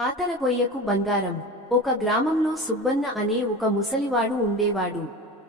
ఆతరగొయ్యకు బంగారం. ఒక గ్రామంలో సుబ్బన్న అనే ఒక ముసలివాడు ఉండేవాడు.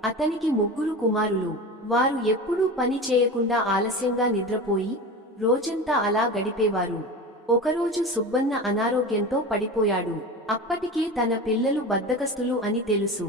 అతనికి ముగ్గురు కుమారులు. వారు ఎప్పుడూ పని చేయకుండా ఆలస్యంగా నిద్రపోయి రోజంతా అలా గడిపేవారు. ఒకరోజు సుబ్బన్న అనారోగ్యంతో పడిపోయాడు. అప్పటికే తన పిల్లలు బద్ధకస్తులు అని తెలుసు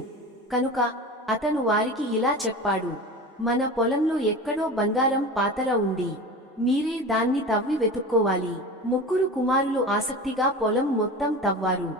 కనుక అతను వారికి ఇలా చెప్పాడు: మన పొలంలో ఎక్కడో బంగారం పాతర ఉంది. మీరే దాన్ని తవ్వి వెతుక్కోవాలి. ముగ్గురు కుమారులు ఆసక్తిగా పొలం మొత్తం తవ్వారు.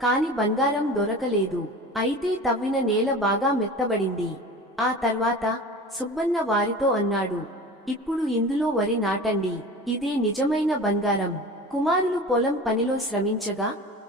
కాని బంగారం దొరకలేదు. అయితే తవ్విన నేల బాగా మెత్తబడింది. ఆ తర్వాత సుబ్బన్న వారితో అన్నాడు: ఇప్పుడు ఇందులో వరి నాటండి. ఇదే నిజమైన బంగారం. కుమారులు పొలం పనిలో శ్రమించగా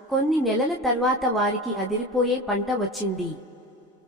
కొన్ని నెలల తర్వాత వారికి అదిరిపోయే పంట వచ్చింది.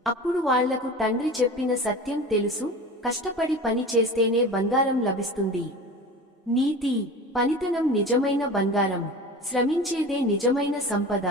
అప్పుడు వాళ్లకు తండ్రి చెప్పిన సత్యం తెలుసు: కష్టపడి పని చేస్తేనే బంగారం లభిస్తుంది. నీతి: పనితనం నిజమైన బంగారం. శ్రమించేదే నిజమైన సంపద.